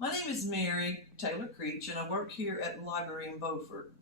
My name is Mary Taylor Creech, and I work here at the library in Beaufort.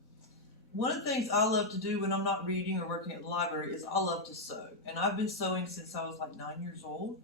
One of the things I love to do when I'm not reading or working at the library is I love to sew. And I've been sewing since I was like 9 years old.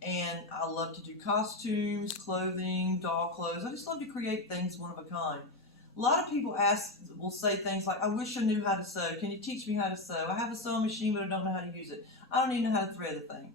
And I love to do costumes, clothing, doll clothes. I just love to create things one of a kind. A lot of people will say things like, I wish I knew how to sew. Can you teach me how to sew? I have a sewing machine, but I don't know how to use it. I don't even know how to thread a thing.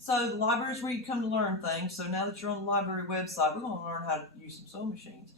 So the library is where you come to learn things. So now that you're on the library website, we're going to learn how to use some sewing machines.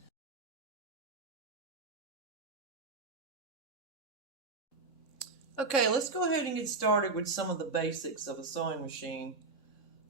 Okay, let's go ahead and get started with some of the basics of a sewing machine.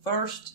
First,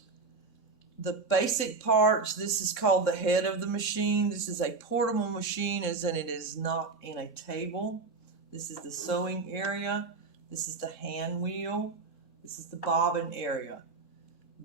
the basic parts. This is called the head of the machine. This is a portable machine, as in it is not in a table. This is the sewing area. This is the hand wheel. This is the bobbin area.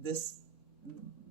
A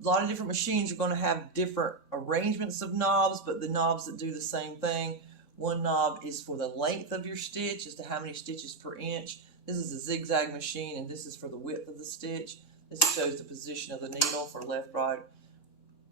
lot of different machines are going to have different arrangements of knobs, but the knobs that do the same thing. One knob is for the length of your stitch, as to how many stitches per inch. This is a zigzag machine, and this is for the width of the stitch. This shows the position of the needle for left, right,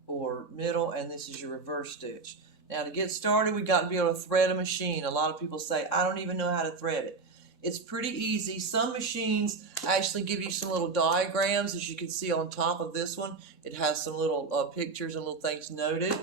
or middle, and this is your reverse stitch. Now, to get started, we got to be able to thread a machine. A lot of people say, I don't even know how to thread it. It's pretty easy. Some machines actually give you some little diagrams, as you can see on top of this one. It has some little pictures and little things noted.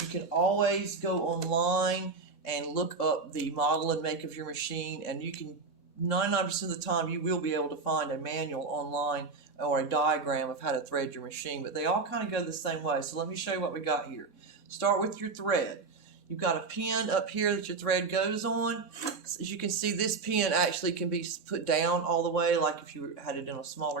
You can always go online and look up the model and make of your machine, and you can 99% of the time you will be able to find a manual online or a diagram of how to thread your machine, but they all kind of go the same way. So let me show you what we got here. Start with your thread. You've got a pin up here that your thread goes on. As you can see, this pin actually can be put down all the way, like if you had it in a smaller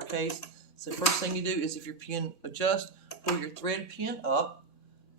case. So the first thing you do is, if your pin adjusts, pull your thread pin up,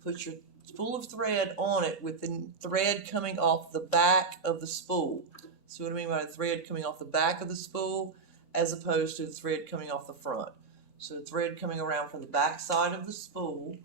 put your spool of thread on it with the thread coming off the back of the spool. See what I mean by the thread coming off the back of the spool as opposed to the thread coming off the front. So the thread coming around from the back side of the spool.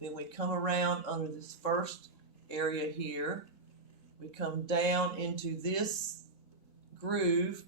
Then we come around under this first area here. We come down into this groove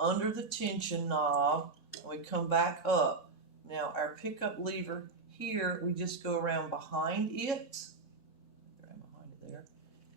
under the tension knob, and we come back up. Now our pickup lever here, we just go around behind it,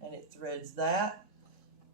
and it threads that.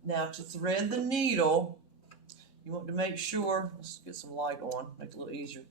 Now to thread the needle, you want to make sure, let's get some light on, make it a little easier.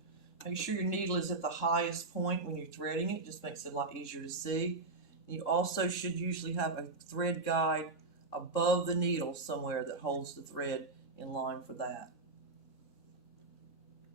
Make sure your needle is at the highest point when you're threading it, just makes it a lot easier to see. You also should usually have a thread guide above the needle somewhere that holds the thread in line for that.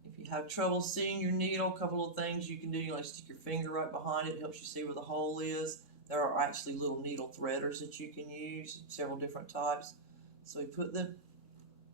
If you have trouble seeing your needle, a couple of things you can do. You like stick your finger right behind it. It helps you see where the hole is. There are actually little needle threaders that you can use, several different types. So we put the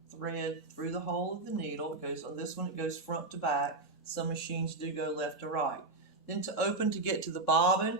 thread through the hole of the needle. It goes on this one, it goes front to back. Some machines do go left to right. Then to open to get to the bobbin,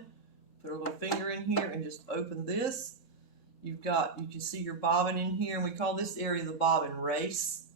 put a little finger in here and just open this. You can see your bobbin in here, and we call this area the bobbin race.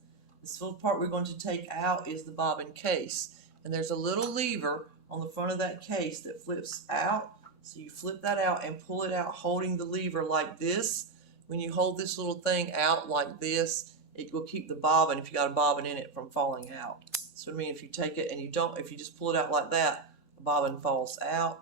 This little part we're going to take out is the bobbin case. And there's a little lever on the front of that case that flips out. So you flip that out and pull it out holding the lever like this. When you hold this little thing out like this, it will keep the bobbin, if you got a bobbin in it, from falling out. So I mean, if you take it and if you just pull it out like that, the bobbin falls out.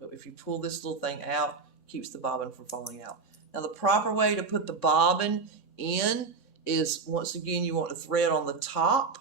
But if you pull this little thing out, it keeps the bobbin from falling out. Now the proper way to put the bobbin in is, once again, you want the thread on the top.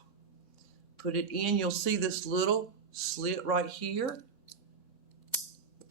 Put it in, you'll see this little slit right here.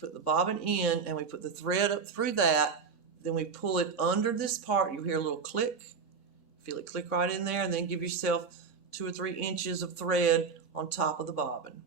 Put the bobbin in, and we put the thread up through that. Then we pull it under this part. You'll hear a little click. Feel it click right in there, and then give yourself 2 or 3 inches of thread on top of the bobbin.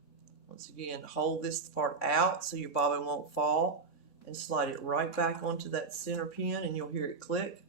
Once again, hold this part out so your bobbin won't fall, and slide it right back onto that center pin, and you'll hear it click.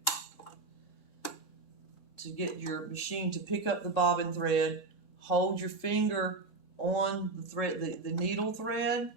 To get your machine to pick up the bobbin thread, hold your finger on the thread, the needle thread,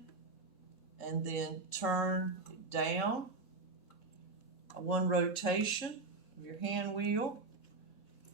and then turn it down. One rotation of your hand wheel,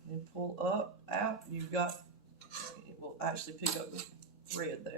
and pull up, out. It will actually pick up the thread there.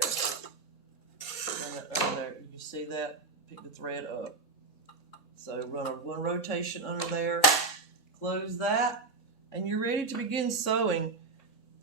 And there, you can see that, pick the thread up. So run one rotation under there, close that, and you're ready to begin sewing.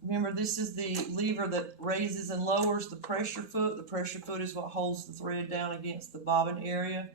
Remember, this is the lever that raises and lowers the pressure foot. The pressure foot is what holds the thread down against the bobbin area.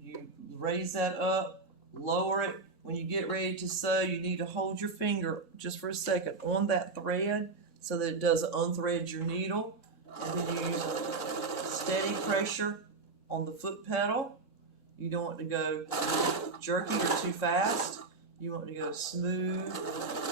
You raise that up, lower it. When you get ready to sew, you need to hold your finger just for a second on that thread so that it doesn't unthread your needle. And then you use a steady pressure on the foot pedal. You don't want to go jerky or too fast. You want to go smooth,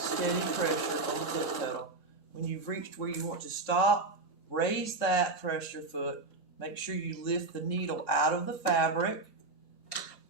steady pressure on the foot pedal. When you've reached where you want to stop, raise that pressure foot. Make sure you lift the needle out of the fabric,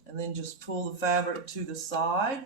and then just pull the fabric to the side,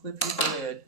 clip your thread.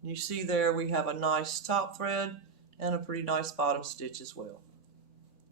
And you see there we have a nice top thread and a pretty nice bottom stitch as well.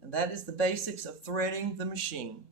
And that is the basics of threading the machine.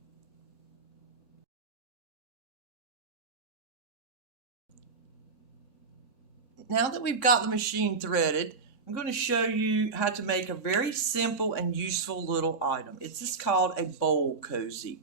Now that we've got the machine threaded, I'm going to show you how to make a very simple and useful little item. It's just called a bowl cozy.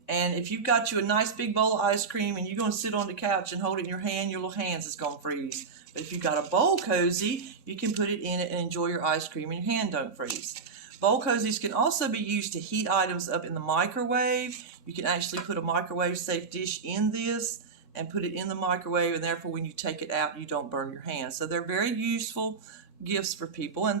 And if you've got you a nice big bowl of ice cream and you're going to sit on the couch and hold it in your hand, your little hands is going to freeze. But if you've got a bowl cozy, you can put it in it and enjoy your ice cream and your hand don't freeze. Bowl cozies can also be used to heat items up in the microwave. You can actually put a microwave safe dish in this and put it in the microwave, and therefore when you take it out, you don't burn your hands. So they're very useful gifts for people and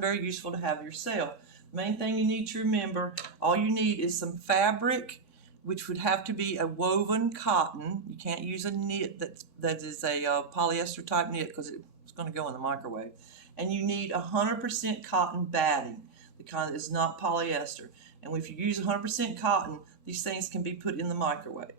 very useful to have yourself. The main thing you need to remember, all you need is some fabric, which would have to be a woven cotton. You can't use a knit that is a polyester type knit because it's going to go in the microwave. And you need 100% cotton batting, the kind that is not polyester. And if you use 100% cotton, these things can be put in the microwave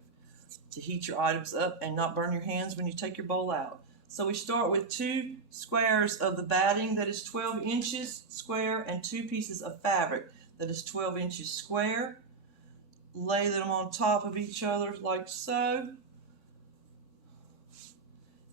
to heat your items up and not burn your hands when you take your bowl out. So we start with 2 squares of the batting that is 12 inches square and 2 pieces of fabric that is 12 inches square. Lay them on top of each other like so.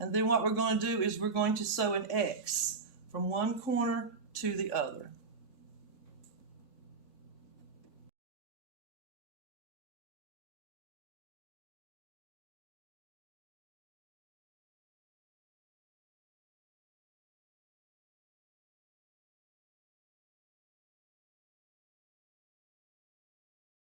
And then what we're going to do is we're going to sew an X from one corner to the other.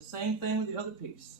Same thing with the other piece.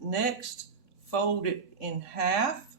Next, fold it in half,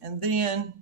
and then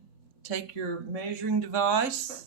take your measuring device,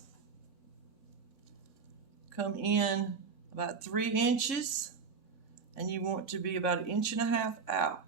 come in about 3 inches, and you want to be about 1.5 inches out.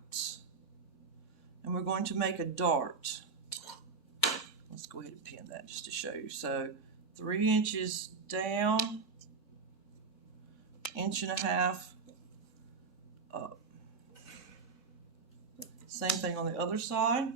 And we're going to make a dart. Let's go ahead and pin that just to show you. So 3 inches down, 1.5 inches up. Same thing on the other side.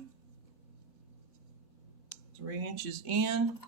3 inches in.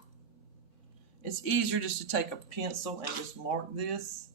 It's easier just to take a pencil and just mark this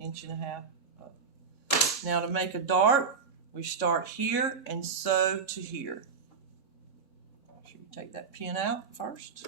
1.5 inches up. Now to make a dart, we start here and sew to here. Should we take that pin out first?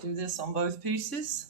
Do this on both pieces.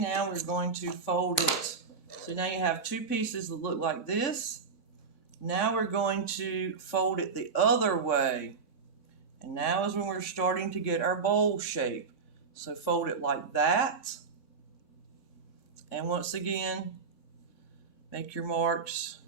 Now we're going to fold it. So now you have 2 pieces that look like this. Now we're going to fold it the other way. And now is when we're starting to get our bowl shape. So fold it like that. And once again, make your marks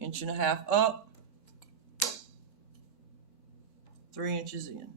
1.5 inches up, 3 inches in.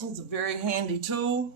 It's a very handy tool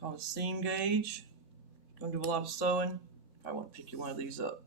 called a seam gauge. Going to do a lot of sewing. I want to pick you one of these up.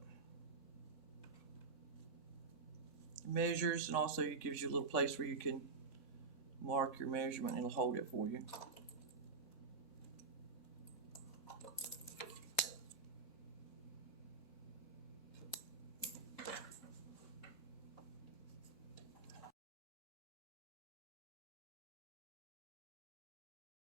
measures, and also it gives you a little place where you can mark your measurement and it'll hold it for you.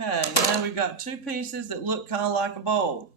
Okay, now we've got two pieces that look kind of like a bowl.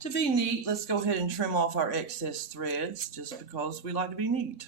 To be neat, let's go ahead and trim off our excess threads just because we like to be neat.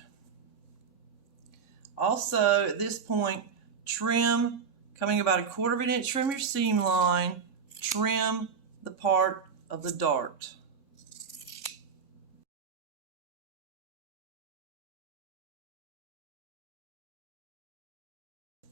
Also, at this point, trim, coming about 1/4 inch from your seam line, trim the part of the dart.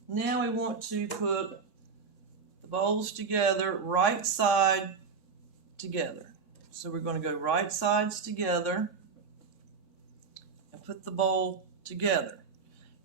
Now we want to put the bowls together, right side together. So we're going to go right sides together and put the bowl together.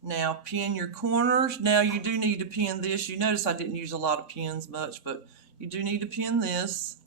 Now pin your corners. Now you do need to pin this. You notice I didn't use a lot of pins much, but you do need to pin this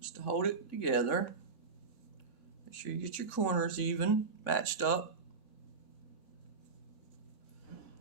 just to hold it together. Make sure you get your corners even, matched up.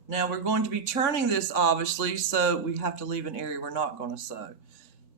Now we're going to be turning this obviously, so we have to leave an area we're not going to sew.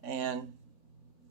And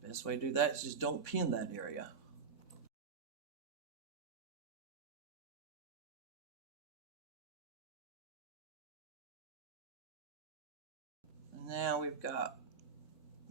the best way to do that is just don't pin that area. And now we've got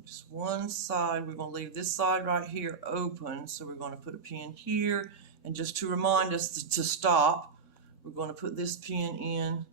just one side. We're going to leave this side right here open, so we're going to put a pin here. And just to remind us to stop, we're going to put this pin in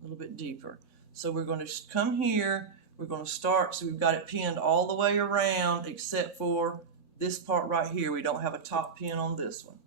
a little bit deeper. So we're going to come here, we're going to start, so we've got it pinned all the way around except for this part right here. We don't have a top pin on this one.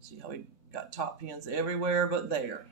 See how we got top pins everywhere but there.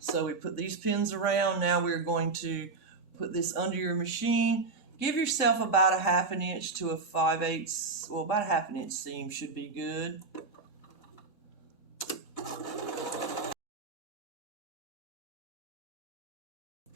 So we put these pins around. Now we're going to put this under your machine. Give yourself about 1/2 inch to a 5/8, well, about 1/2 inch seam should be good.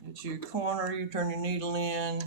Get your corner, you turn your needle in,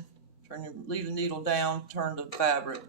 leave the needle down, turn the fabric.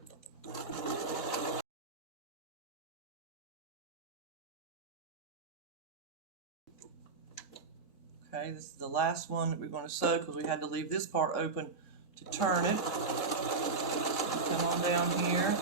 Okay, this is the last one that we're going to sew because we had to leave this part open to turn it. Come on down here.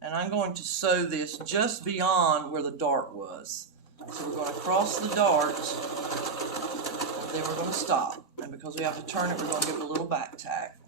And I'm going to sew this just beyond where the dart was. So we're going to cross the dart, and then we're going to stop. And because we have to turn it, we're going to give it a little back tack.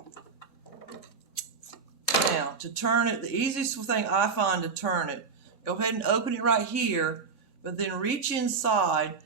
Now, to turn it, the easiest thing I find to turn it, go ahead and open it right here, but then reach inside.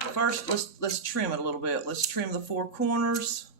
First, let's trim it a little bit. Let's trim the 4 corners,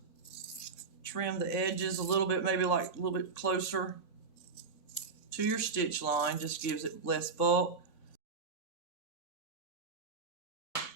trim the edges a little bit, maybe like a little bit closer to your stitch line, just gives it less bulk.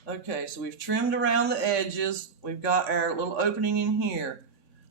Okay, so we've trimmed around the edges. We've got our little opening in here.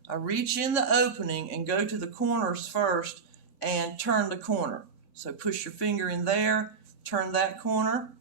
I reach in the opening and go to the corners first and turn the corner. So push your finger in there, turn that corner.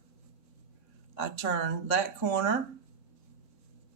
I turn that corner,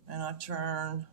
and I turn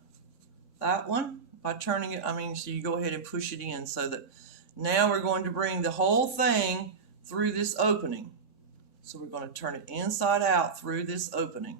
that one. By turning it, I mean, so you go ahead and push it in so that now we're going to bring the whole thing through this opening. So we're going to turn it inside out through this opening.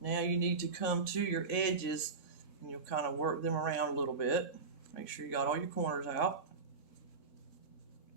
Now you need to come to your edges and you'll kind of work them around a little bit. Make sure you got all your corners out.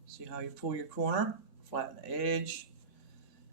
See how you pull your corner, flatten the edge.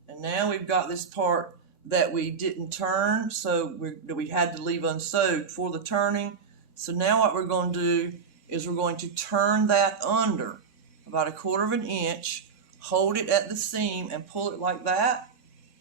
And now we've got this part that we didn't turn, so we had to leave unsewed for the turning. So now what we're going to do is we're going to turn that under about 1/4 inch, hold it at the seam and pull it like that,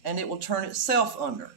and it will turn itself under.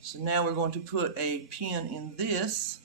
So now we're going to put a pin in this,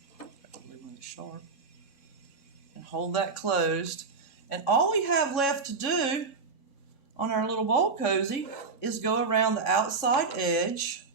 sharp, and hold that closed. And all we have left to do on our little bowl cozy is go around the outside edge,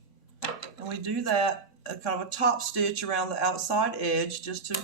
and we do that kind of a top stitch around the outside edge just to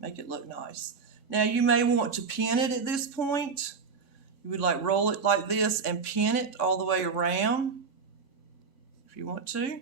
make it look nice. Now you may want to pin it at this point. You would like roll it like this and pin it all the way around if you want to.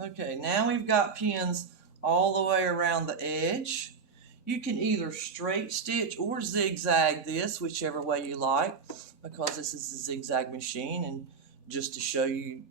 Okay, now we've got pins all the way around the edge. You can either straight stitch or zigzag this, whichever way you like, because this is a zigzag machine, and just to show you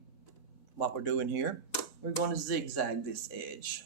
what we're doing here, we're going to zigzag this edge.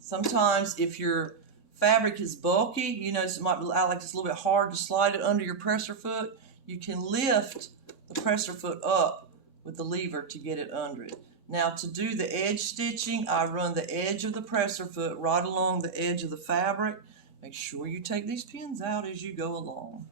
Sometimes if your fabric is bulky, you notice it might be like it's a little bit hard to slide it under your presser foot, you can lift the presser foot up with the lever to get it under it. Now to do the edge stitching, I run the edge of the presser foot right along the edge of the fabric. Make sure you take these pins out as you go along.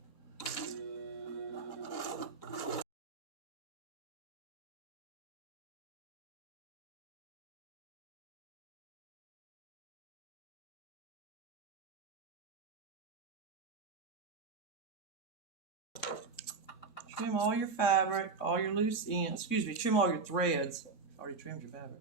Trim all your fabric, all your loose ends, trim all your threads. Already trimmed your fabric.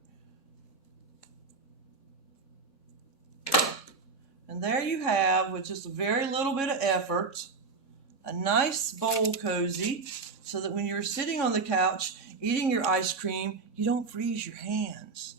And there you have, with just a very little bit of effort, a nice bowl cozy, so that when you're sitting on the couch eating your ice cream, you don't freeze your hands.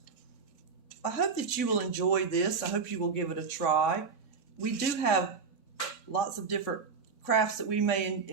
I hope that you will enjoy this. I hope you will give it a try. We do have lots of different crafts that we may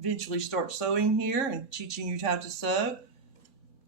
eventually start sewing here and teaching you how to sew.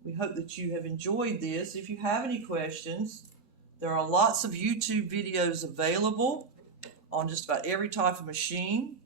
We hope that you have enjoyed this. If you have any questions, there are lots of YouTube videos available on just about every type of machine.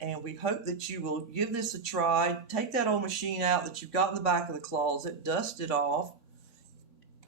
And we hope that you will give this a try. Take that old machine out that you've got in the back of the closet, dust it off.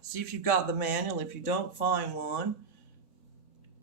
See if you've got the manual. If you don't, find one.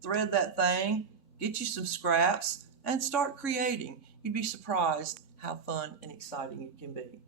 Thread that thing, get you some scraps, and start creating. You'd be surprised how fun and exciting it can be.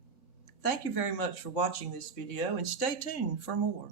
Thank you very much for watching this video, and stay tuned for more.